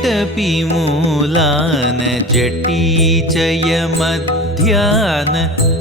पटविटपिमूलान जटीचयमध्यान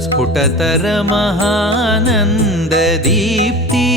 स्फुटतरमहानन्ददीप्ति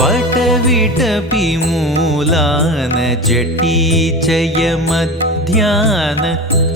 वटविटपिमूलान जटीचयमध्यान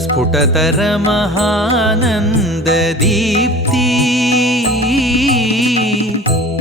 स्फुटतरमहानन्ददीप्ति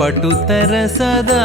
पटुतर सदानन्दकीर्ति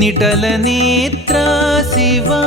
निटलनेत्रा शिवा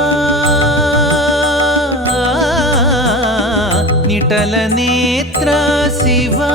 निटलनेत्रा शिवा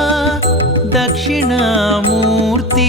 दक्षिणामूर्ति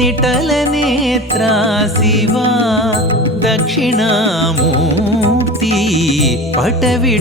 निटलनेत्रा शिवा दक्षिणामूर्ति पटविटपिमूलान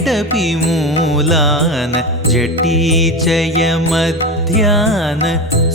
जटीचयमध्यान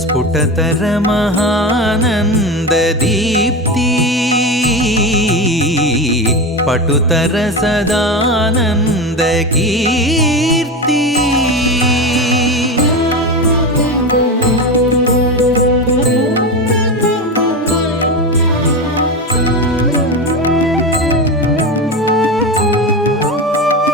स्फुटतरमहानन्ददीप्ति पटुतर सदानन्दकीर्ति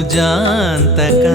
मत्तदनुजान्तका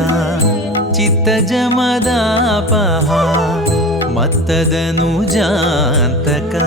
चित्तजमदापः मत्तदनुजान्तका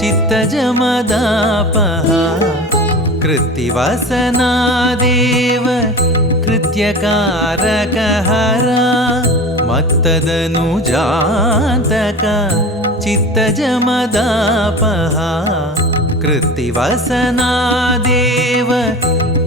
चित्तजमदापः कृत्तिवसनादेव कृत्यकारकहरा मत्तदनुजान्तका चित्तजमदापः कृत्तिवसनादेव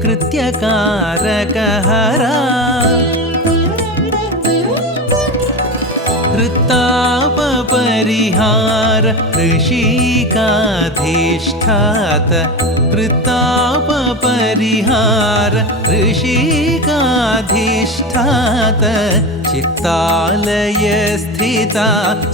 कृत्यकारकहरा कृत्तापपरिहार ऋषिकाधिष्ठात कृत्तापपरिहार ऋषिकाधिष्ठात चित्तालय स्थिता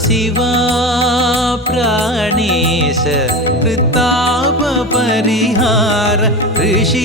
शिवा प्राणेश कृत्तापपरिहार ऋषिकाधिष्ठात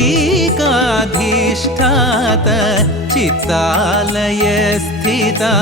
चित्तालय स्थिता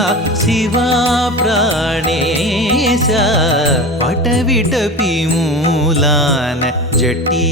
शिवा प्राणेश पटविटपिमूलान जटीचयमध्यान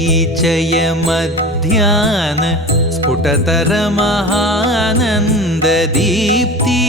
स्फुटतरमहानन्ददीप्ति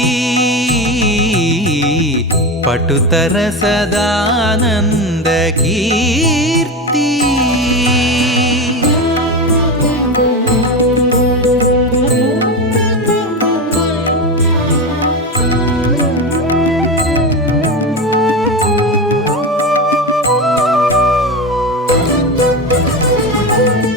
पटुतर सदानन्दकीर्ति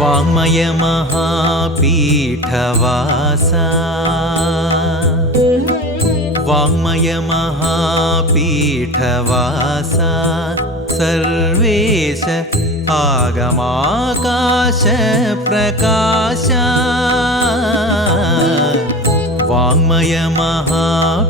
वाङ्मय महापीठवासा वाङ्मय महापीठवासा सर्वेश आगमाकाश प्रकाश वाङ्मय महापीठवासा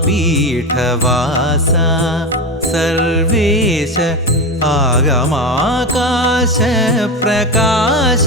सर्वेश आगमाकाश प्रकाश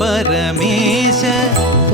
परमेश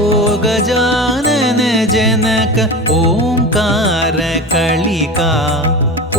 ओ गजानन जनक ओंकार कलिका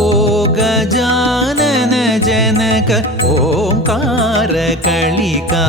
ओ गजानन जनक ओंकार कलिका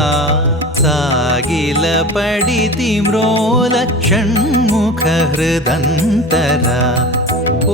सागिल पडिति म्रोल षण्मुख हृदन्तरा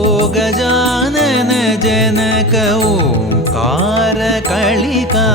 ओ गजानन जनक ओंकार कलिका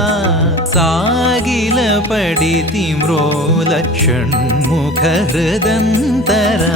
सागिल पडिति म्रोल षण्मुख हृदन्तरा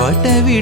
वटविटपिमूलान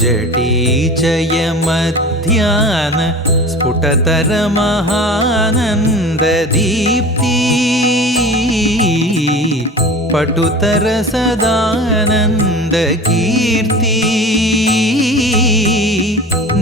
जटीचयमध्यान स्फुटतरमहानन्ददीप्ति पटुतर सदानन्दकीर्ति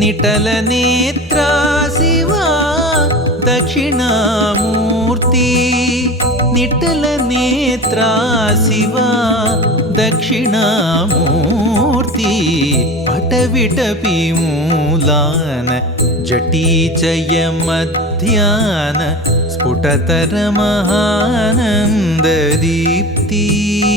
निटलनेत्रा शिवा दक्षिणामूर्ति दक्षिणामूर्ति निटल नेत्रा शिवा दक्षिणामूर्ति पटविटपि मूलान जटीचय मध्यान स्फुटतर महानन्ददीप्ति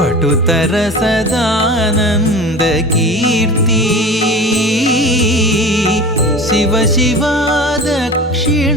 पटुतर सदानन्दकीर्ति शिव शिवा दक्षिणामूर्ति